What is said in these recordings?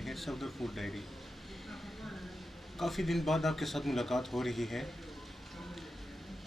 हैं Safdar food diary. काफ़ी दिन बाद आपके साथ मुलाकात हो रही है।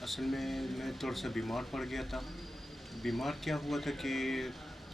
असल में मैं थोड़ा सा बीमार पड़ गया था। बीमार क्या हुआ था कि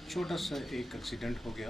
छोटा सा एक एक्सीडेंट हो गया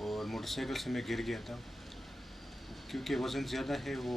और मोटरसाइकिल से मैं गिर गया था। क्योंकि वज़न ज़्यादा है, वो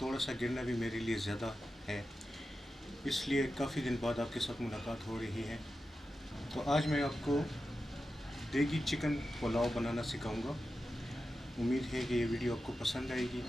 थोड़ा सा गिरना भी मेरे लिए ज़्यादा है, इसलिए काफ़ी दिन बाद आपके साथ मुलाकात हो रही है। तो आज मैं आपको देगी चिकन पुलाव बनाना सिखाऊंगा। उम्मीद है कि ये वीडियो आपको पसंद आएगी।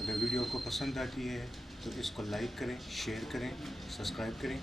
अगर वीडियो आपको पसंद आती है तो इसको लाइक करें, शेयर करें, सब्सक्राइब करें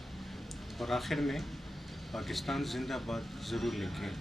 और आखिर में पाकिस्तान जिंदाबाद ज़रूर लिखें।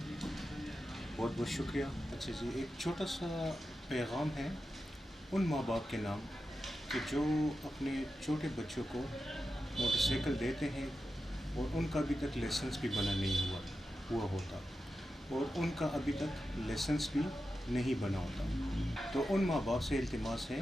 बहुत बहुत शुक्रिया। अच्छा जी, एक छोटा सा पैगाम है उन माँ बाप के नाम कि जो अपने छोटे बच्चों को मोटरसाइकिल देते हैं और उनका अभी तक लाइसेंस भी बना नहीं हुआ होता और उनका अभी तक लाइसेंस भी नहीं बना होता। तो उन माँ बाप से इल्तिमास है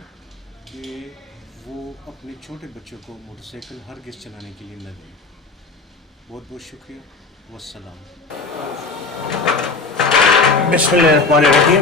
कि वो अपने छोटे बच्चों को मोटरसाइकिल हरगिज़ चलाने के लिए न दें। बहुत बहुत शुक्रिया। वस्सलाम। बिस्मिल्लाहिर्रहमानिर्रहीम।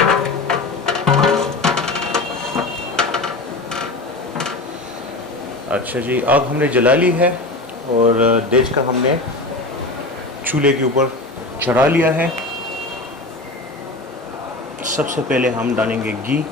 अच्छा जी, आग हमने जला ली है और देज का हमने चूल्हे के ऊपर चढ़ा लिया है। सबसे पहले हम डालेंगे घी।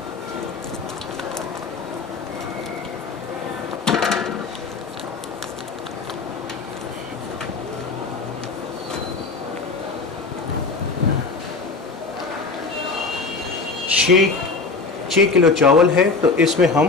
छः किलो चावल है तो इसमें हम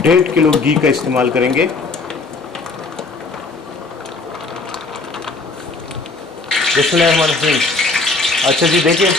1.5 किलो घी का इस्तेमाल करेंगे। बिस्मिल्लाहिर्रहमानिर्रहीम। अच्छा जी, देखिए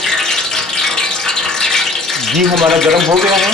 घी हमारा गर्म हो गया है।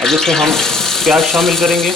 अब इसमें हम प्याज शामिल करेंगे।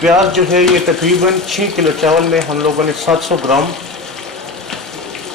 प्याज जो है ये तकरीबन 6 किलो चावल में हम लोगों ने 700 ग्राम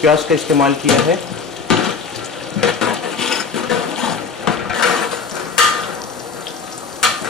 प्याज का इस्तेमाल किया है।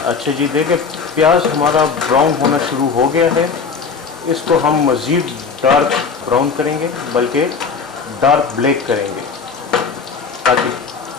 अच्छा जी, देखिए प्याज हमारा ब्राउन होना शुरू हो गया है। इसको हम मज़ीद डार्क ब्राउन करेंगे, बल्कि डार्क ब्लैक करेंगे ताकि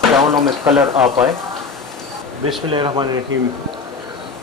चावलों में कलर आ पाए। बिस्मिल्लाहिर्रहमानिर्रहीम।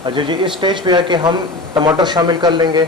अच्छा जी, इस स्टेज पे आके हम टमाटर शामिल कर लेंगे।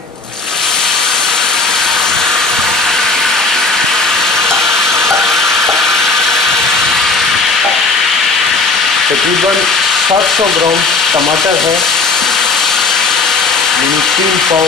तकरीबन 700 ग्राम टमाटर है, यानी 3 पाव।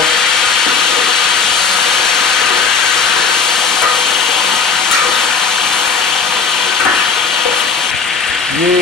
ये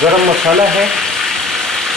गरम मसाला है,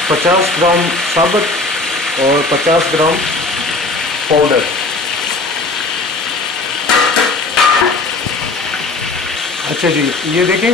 50 ग्राम साबुत और 50 ग्राम पाउडर। अच्छा जी, ये देखें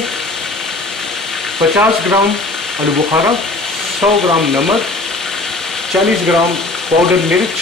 50 ग्राम आलू बुखारा, 100 ग्राम नमक, 40 ग्राम पाउडर मिर्च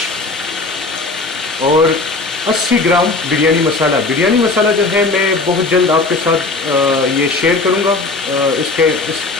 और 80 ग्राम बिरयानी मसाला। बिरयानी मसाला जो है मैं बहुत जल्द आपके साथ ये शेयर करूँगा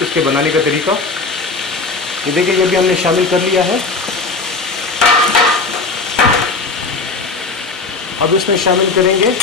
इसके बनाने का तरीका। ये देखिए, ये भी हमने शामिल कर लिया है। अब इसमें शामिल करेंगे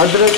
अदरक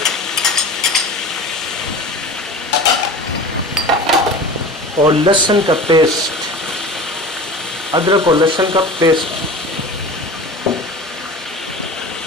और लहसुन का पेस्ट। अदरक और लहसुन का पेस्ट,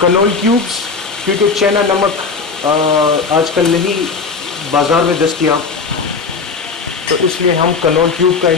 कनौल क्यूब्स, क्योंकि चैना नमक आजकल नहीं बाज़ार में दस्तयाब, तो इसलिए हम कनौल क्यूब का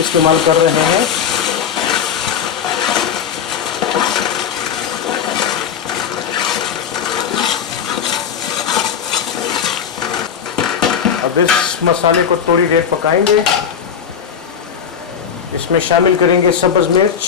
इस्तेमाल कर रहे हैं। अब इस मसाले को थोड़ी देर पकाएंगे। इसमें शामिल करेंगे सब्ज़ मिर्च।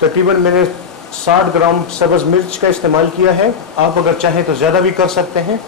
तकरीबन मैंने 60 ग्राम सब्ज़ मिर्च का इस्तेमाल किया है। आप अगर चाहें तो ज़्यादा भी कर सकते हैं।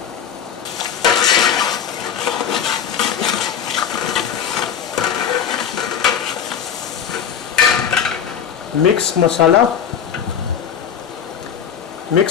मिक्स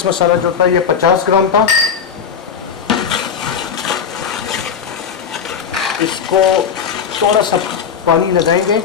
मसाला जो था ये 50 ग्राम था। इसको थोड़ा सा पानी लगाएंगे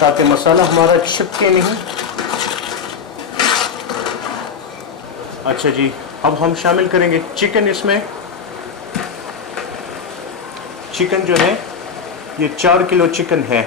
ताकि मसाला हमारा चिपके नहीं। अच्छा जी, अब हम शामिल करेंगे चिकन। इसमें चिकन जो है ये 4 किलो चिकन है।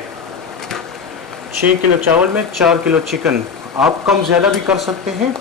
6 किलो चावल में 4 किलो चिकन। आप कम ज़्यादा भी कर सकते हैं।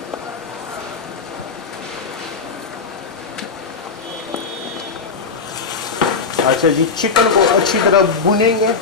अच्छा जी, चिकन को अच्छी तरह भूनेंगे।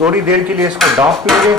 थोड़ी देर के लिए इसको ढाँप लेंगे।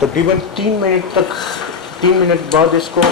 तकरीबन 3 मिनट बाद इसको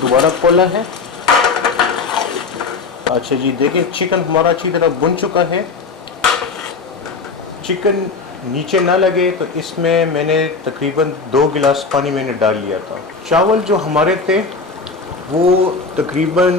दोबारा खोला है। अच्छा जी, देखिए चिकन हमारा अच्छी तरह भुन चुका है। चिकन नीचे ना लगे तो इसमें मैंने तकरीबन 2 गिलास पानी मैंने डाल लिया था। चावल जो हमारे थे वो तकरीबन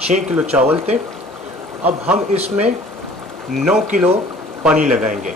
6 किलो चावल थे। अब हम इसमें 9 किलो पानी लगाएंगे।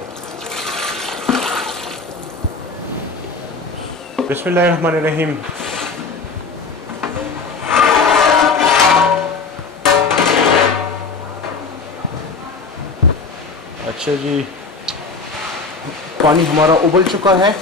बिस्मिल्लाहिर्रहमानिर्रहीम। अच्छा जी, पानी हमारा उबल चुका है।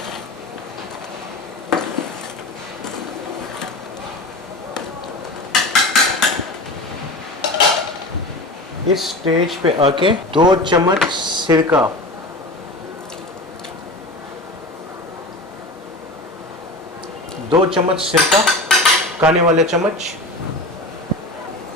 इस स्टेज पे आके 2 चम्मच सिरका, 2 चम्मच सिरका, खाने वाले चम्मच,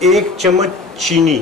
1 चम्मच चीनी,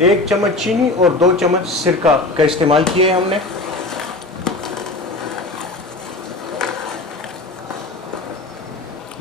1 चम्मच चीनी और 2 चम्मच सिरका का इस्तेमाल किए हमने।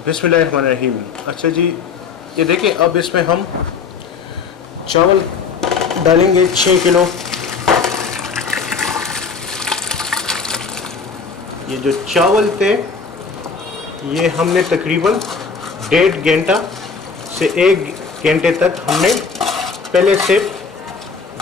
बिस्मिल्लाहिर्रहमानिर्रहीम। अच्छा जी, ये देखिए अब इसमें हम चावल डालेंगे 6 किलो। ये जो चावल थे ये हमने तकरीबन 1.5 घंटा से 1 घंटे तक हमने पहले से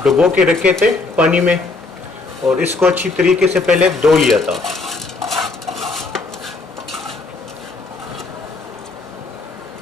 डुबो के रखे थे पानी में, और इसको अच्छी तरीके से पहले धो लिया था।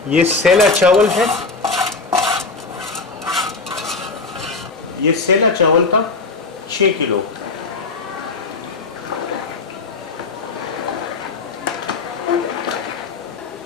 ये सेला चावल है, ये सेला चावल था 6 किलो।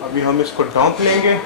अभी हम इसको ढाँप लेंगे।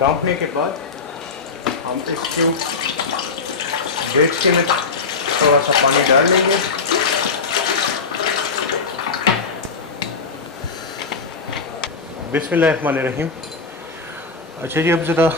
ढाँपने के बाद हम इसके डेढ़ में थोड़ा सा पानी डाल लेंगे। बिस्मिल्लाहिर्रहमानिर्रहीम। अच्छा जी, अब ज़रा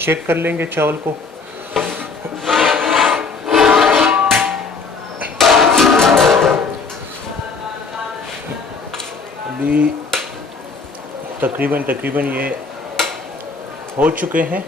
चेक कर लेंगे चावल को। अभी तकरीबन ये हो चुके हैं।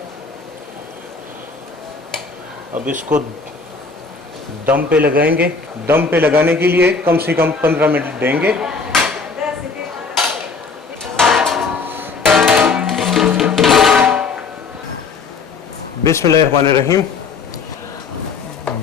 अब इसको दम पे लगाएंगे। दम पे लगाने के लिए कम से कम 15 मिनट देंगे। बिस्मिल्लाहिर्रहमानिर्रहीम।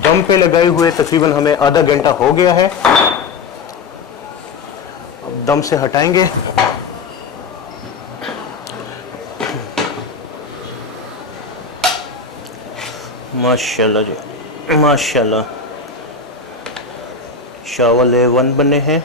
दम पे लगाए हुए तकरीबन हमें आधा घंटा हो गया है। अब दम से हटाएंगे। माशाल्लाह जी, माशाल्लाह, चावल A1 बने हैं।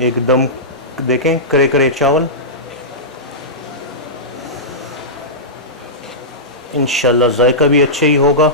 एकदम देखें करे करे चावल। इंशाल्लाह जायका भी अच्छा ही होगा।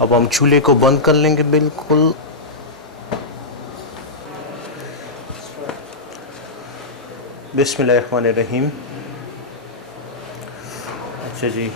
अब हम चूल्हे को बंद कर लेंगे बिल्कुल। बिस्मिल्लाहिर्रहमानिर्रहीम। अच्छा जी,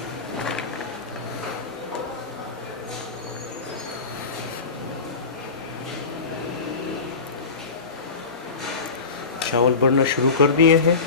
चावल बढ़ना शुरू कर दिए हैं।